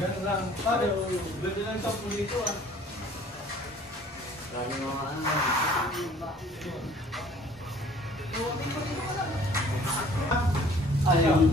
Ganun lang. Tayo, ganda lang sa dito ah. Marami mga ano. Ayun.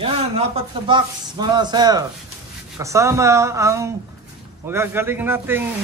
Yan, 4 na box mga sir. Kasama ang magagaling nating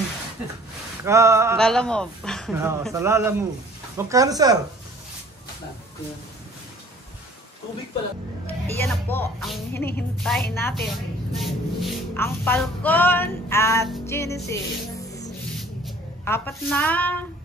Lalamove. Sa Lalamove. Magkano sir? Tubig pala. Iyan na po ang hinihintay natin. Ang Falcon at Genesis. 4 na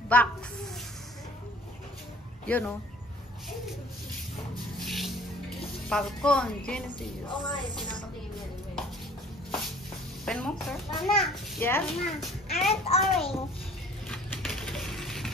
box. Yun o. Falcon, Genesis. Oo nga, yung pinapatingin yan. Pen mo, sir? Mama! Yes? Mama! Aren't orange?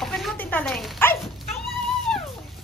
Open mo, Tita Leng. Ay!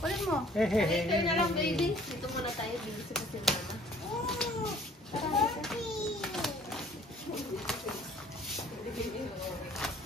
Kunin mo. Later na lang, baby. Dito muna tayo. Bibisip ko si Mama.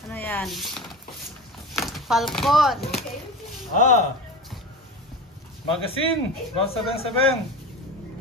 Ano yan? Falcon. Magazine 177.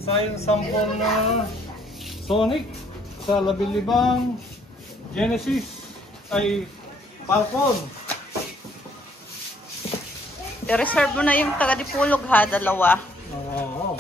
Sa yung sample na Sonic sa Labilibang Genesis ay Falcon. I-reserve mo na yung taga-dipulog ha, 2. Oo.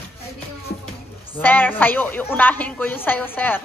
Sir, sayo. Unahin ko yung sayo, sir.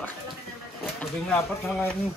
Sabing 4 na ngayon.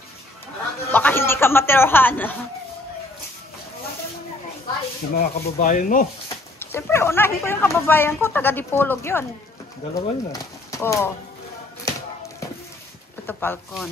Baka hindi ka matirhan. Yung mga kababayan mo. Siyempre, unahin ko yung kababayan ko. Taga-dipulog yun. 2 na. Oo. Ito, Falcon.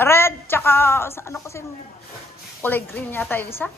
Red, tsaka, ano kasi, kulay green yata yung isa.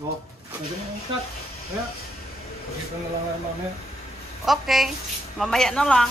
Oh, pwede mo yung cut. Kaya, pagkita na lang naman mamaya. Okay. Mamaya na lang.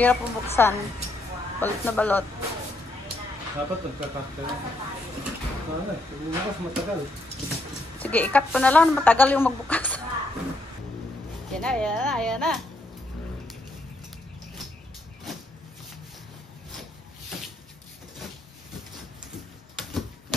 Hirap bubuksan. Balot na balot. Dapat nagkakat ka na. Sana eh, pag-umas matagal. Sige, ikat ko na lang. Matagal yung magbukas. Yan na, yan na, yan na.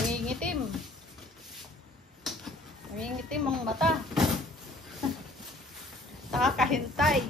Nangingitim. Nangingitim ang mata. Nakakahintay.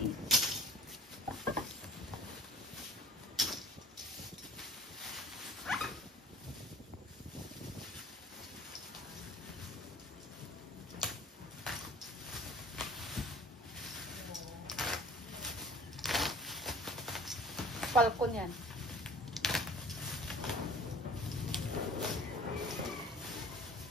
Falcon yan.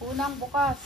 Unang bukas.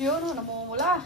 Yun, namumula.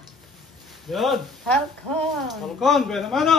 Yun! Falcon. Falcon, pwede naman o.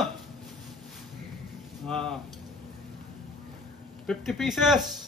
50 pieces.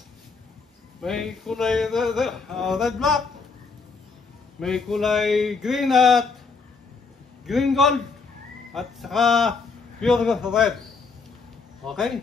May kulay red black. May kulay green at green gold. At saka pure red. Okay?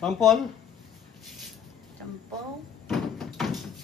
Sample. Sampo.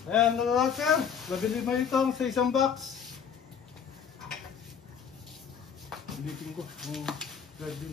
Ayan, nalalakar. Nabili mo itong sa isang box. Bilitin ko. Red din.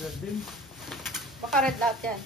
Red din. Baka red lahat yan.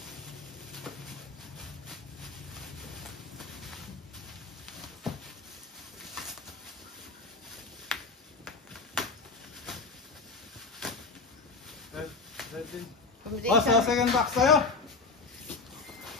Red din. Combination. Sa second box tayo.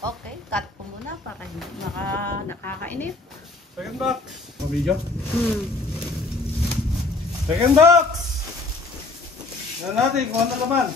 Okay, cut ko muna para hindi nakakainit. Second box. Mabidyo. Second box. Yan natin kung ano naman.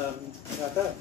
Dami yata.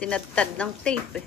Tinadtad ng tape eh.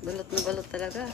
Balot na balot talaga.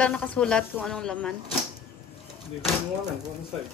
Wala nakasulat kung anong laman. Hindi ko mo alam kung ano sa'yo.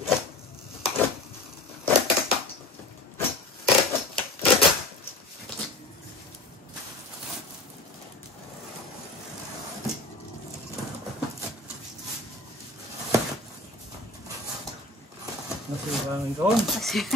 Nasira namin doon. Kasi,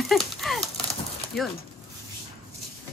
yun.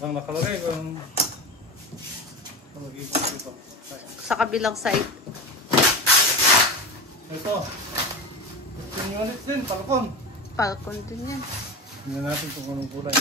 Ang nakalagay kung magiging ito. Sa kabilang side. Ito. 15 units din, Falcon. Falcon din yan. Tingnan natin kung anong kulay.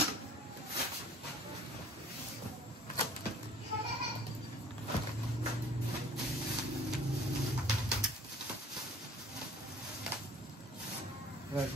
Right.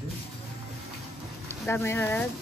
Dami red.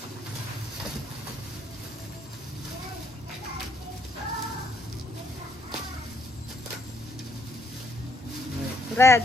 Red.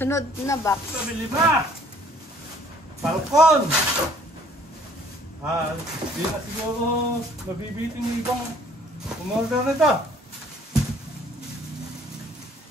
Sunod na box. Sabi 5! Falcon! Di na siguro mabibiting yung ibang umorder nito.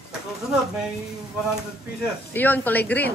Sa susunod, may 100 pieces. Yun, kulay green.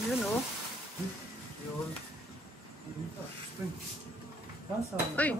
Yun oh. Yun. Spring. Nasa? Uy,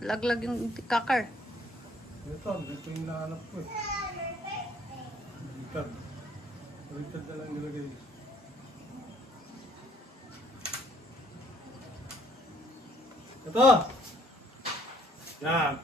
laglag yung kakar. Ito yung hinahanap ko eh. Baliktad. Baliktad na lang nilagay. Ito! Yan.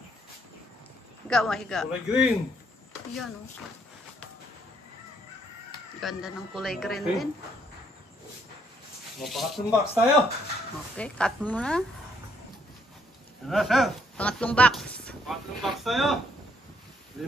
Higa, mahiga. Kulay green. Yan oh. Ganda ng kulay green Okay. din. Pangatlong box tayo. Okay, cut mo na. Yan na, sir. Pangatlong box. Pangatlong box tayo. 5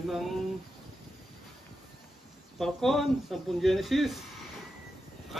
Falcon, 10 Genesis.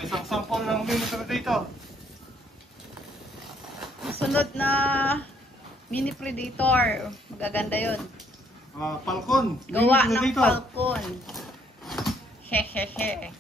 Isang sample ng mini Predator. Sunod na mini Predator. Magaganda yun. Falcon. Gawa mini ng Predator. Falcon. Hehehe.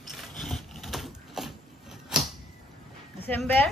December?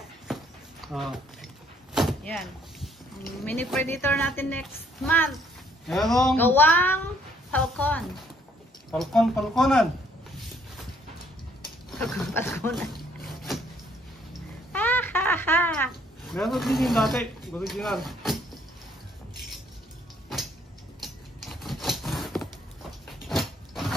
Yan. Mini Predator natin next month. Merong Gawang Falcon. Falconan. Falconan. Ha ha ha. Meron din yung dati, original.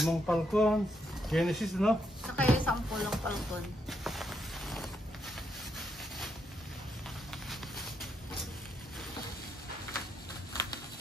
Limang Falcon, Genesis, no? Saka yung sample ng Falcon.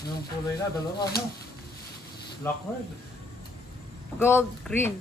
Yung kulay na, dalawa, no? Black red. Gold, green.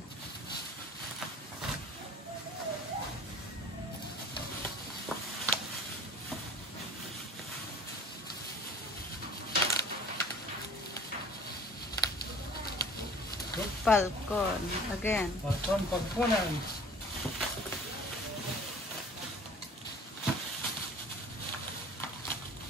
Falcon. Again. Falconan.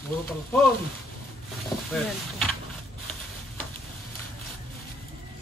Puro Falcon. Red. Yan.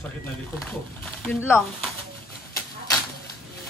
Sakit na likod ko. Yun lang.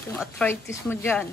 Yung arthritis mo dyan.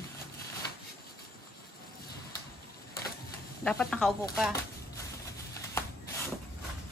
Dapat nakaupo ka.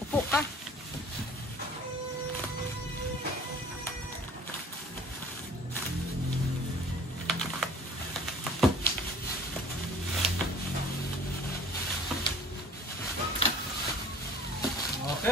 Upo ka.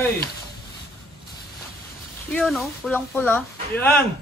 Okay. Yun oh, pulang-pula. Yan.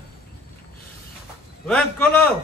Red color.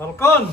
Falcon.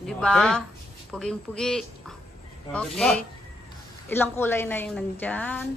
Di ba? Puging-pugi. Okay. Ilang kulay na yung nandyan?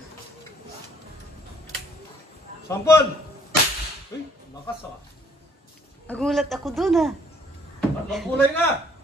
Sampol. Uy, lakas ah. Nagulat ako dun ah. Tatlong kulay na.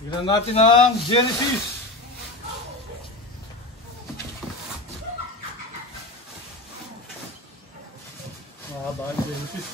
Tignan natin ang Genesis. Mahaba ang Genesis.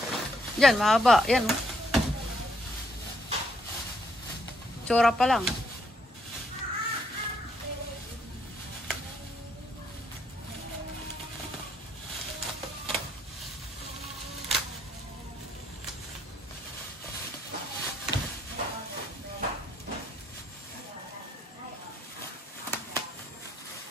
Yan, mahaba. Yan oh. Tsura pa lang.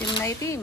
Itim na itim.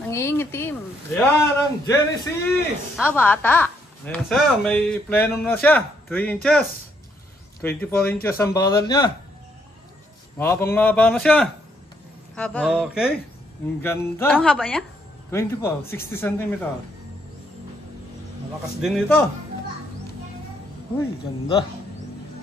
Nangingitim. Ayan ang Genesis. Bata. Ayan sir, may plenum na siya. 3 inches. 24 inches ang barrel niya. Mabang-maba na siya. Haba. Okay. Ang ganda. Anong haba niya? 24, 60 cm. Malakas din ito. Uy, ganda.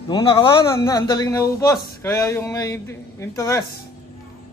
Nung nakaraan, ang daling naubos. Kaya yung may interest,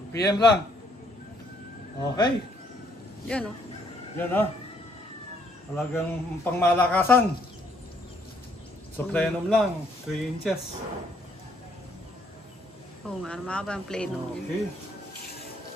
PM lang. Okay. Yan oh. Yan ah. Talagang pangmalakasan. So, plenum lang. 3 inches. Oo nga, mahaba ang plenum niya. Okay.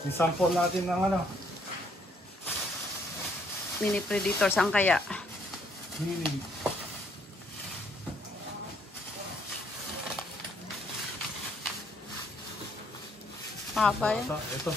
I-sample natin ng ano. Mini Predator, saan kaya? Mini. Mahaba yan. Ito.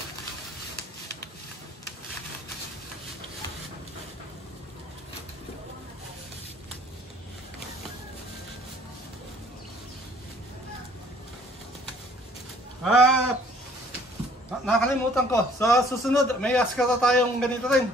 Nakalimutan ko. Sa susunod, may askara tayong ganito rin.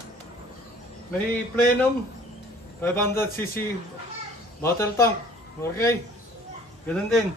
May plenum, 500cc bottle tank. Okay. Ganun din.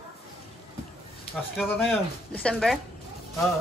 Askara na yun. December? Oo.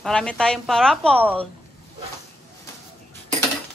Marami tayong parapol.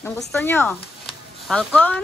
Anong gusto nyo? Falcon?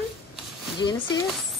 Genesis?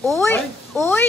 Uy! Ay. Uy!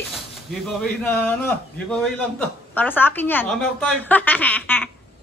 Giveaway na ano. Giveaway lang to. Para sa akin yan. Hammer type.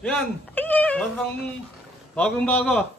Yan. Bagong bago.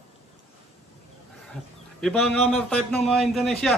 Ibang hammer type ng mga Indonesia.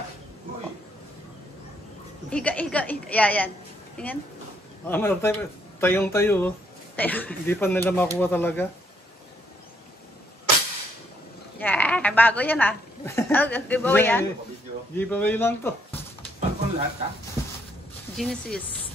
Higa. Yan. Tingnan. Hammer type. Tayong-tayo. Tayo. Hindi pa nila makuha talaga. Yeah, bago yan ah. Giveaway yan. Giveaway lang to. Genesis.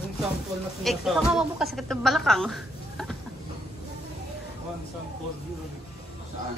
Ang sample na Ito sinasabi. nga wag mo kasi ito balakang. One sample yun. Saan?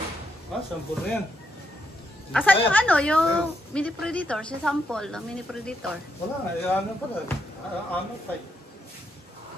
Sample na yan. Asan yung ano, yung mini predator? Si sample ng mini predator. Wala nga, ano pala. Ano type.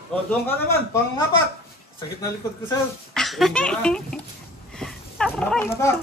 O, doon ka naman, pang-apat. Sakit na likod ko, sir. Ayun ka na. Apat na box.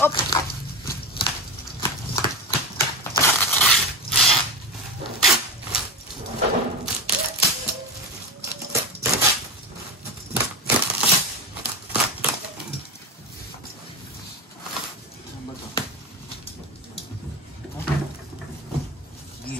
Op.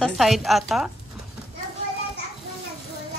Sa side ata?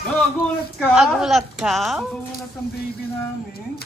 Nagulat ka? Agulat ka? Nagulat ang baby namin.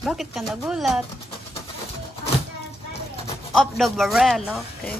Bakit ka nagulat? Of the barrel, okay.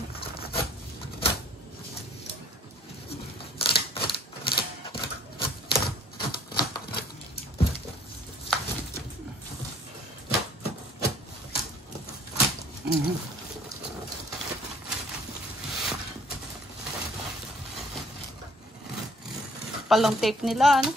Palang tape nila, ano?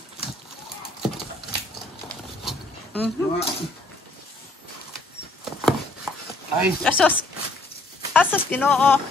Ay, Asos, Ginoo.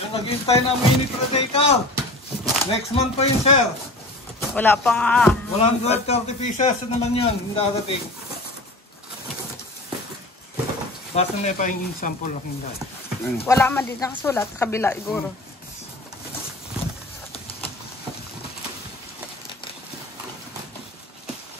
Yung naghihintay na mini predator. Next month pa yun, sir. Wala pa nga. 130 pieces naman yun, hindi darating. Basta na ipahingin sample ng hindi. Wala man din nakasulat. Kabila, siguro.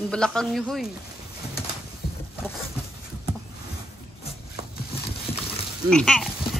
Ang balakang niyo, huy.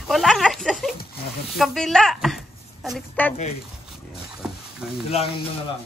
Wala nga sa kabila. Baliktad. Okay. Bilangin mo na lang.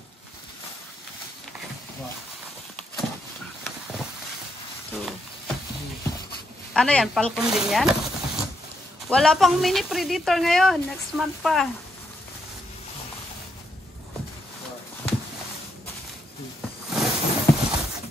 Ano yan? Falcon din yan? Wala pang mini predator ngayon. Next month pa.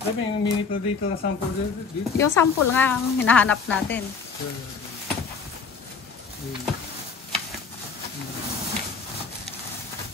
Sabi yung mini predator na sample dito. Yung sample nga ang hinahanap natin.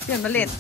Yan, balit.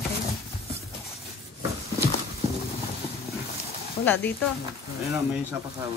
Wala dito. ayun na, may isa pa sa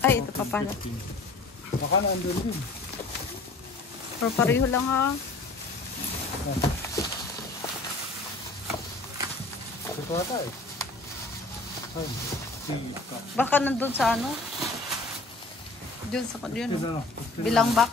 Ay, ito pa pala. Baka naandun din. Pero pareho lang ha. Ito ata eh. Ay, sika. Baka nandun sa ano? Diyan sa yun. Ito na. Bilang box.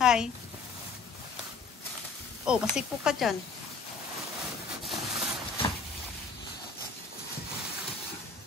Hi. Oh, masipo ka dyan.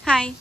Hi.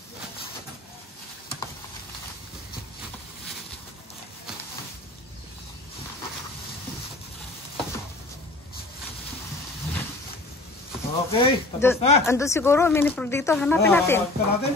Okay, tapos na. Andun siguro, mini predator. Hanapin natin. Hanapin natin.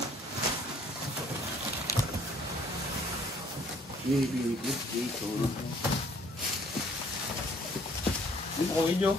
dito. Yung okay nyo.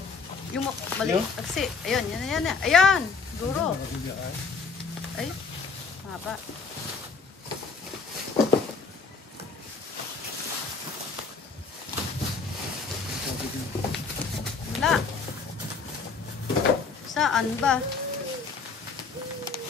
Yung mali. Kasi, ayun, yan. Ayan, siguro. Ay, haba. Wala. Saan ba?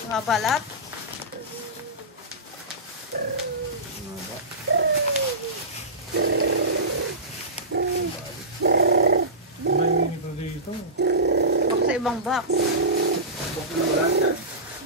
Mga balat? May mini predator. Baka sa ibang box.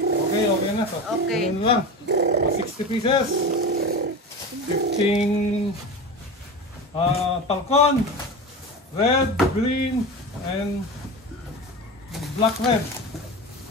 Okay na. So, Okay. ganun lang. 60 pieces. 15 Falcon, red, green, and black red.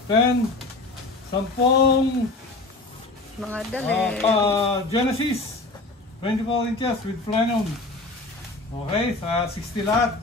10 10 Mga dali. Genesis 24 inches with plenum. Okay, sa 60 lahat.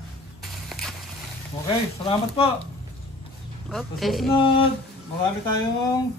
Okay, salamat po. Sa Okay. susunod, marami tayong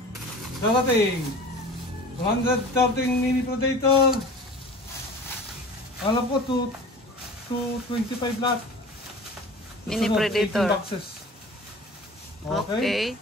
darating. 113 mini predator. Alam ko, 225 lahat. Mini Susunod, predator. 18 boxes. Okay.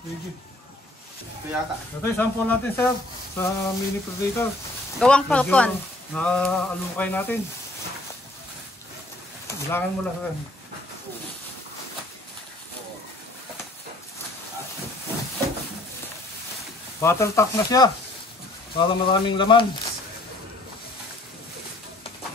Sige. Ito yata. Ito yung sample natin, sir, sa mini predator. Gawang Falcon. Na-alukay natin. Bilangan mo lang, sir. Bottle top na siya. Para maraming laman.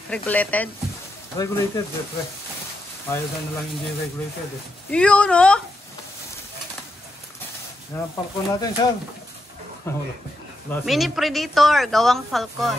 Regulated. Regulated, siyempre. Ayaw na lang hindi regulated. Yun oh! Yan ang Falcon natin, sir. Last Mini Predator, gawang Falcon.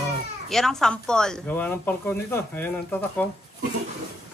Yan ang sample. gawa ng Falcon ito. Ayan ang tatak ko.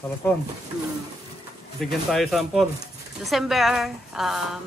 Falcon. Bigyan tayo sample. December,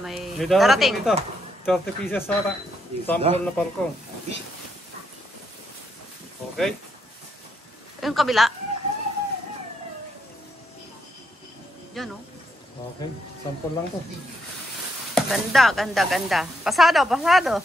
may May darating. darating ito. 30 pieces sa sample na Falcon. Okay. Yung kabila. Yan oh. Okay. Sample lang to. Ganda, ganda, ganda. Pasado, pasado.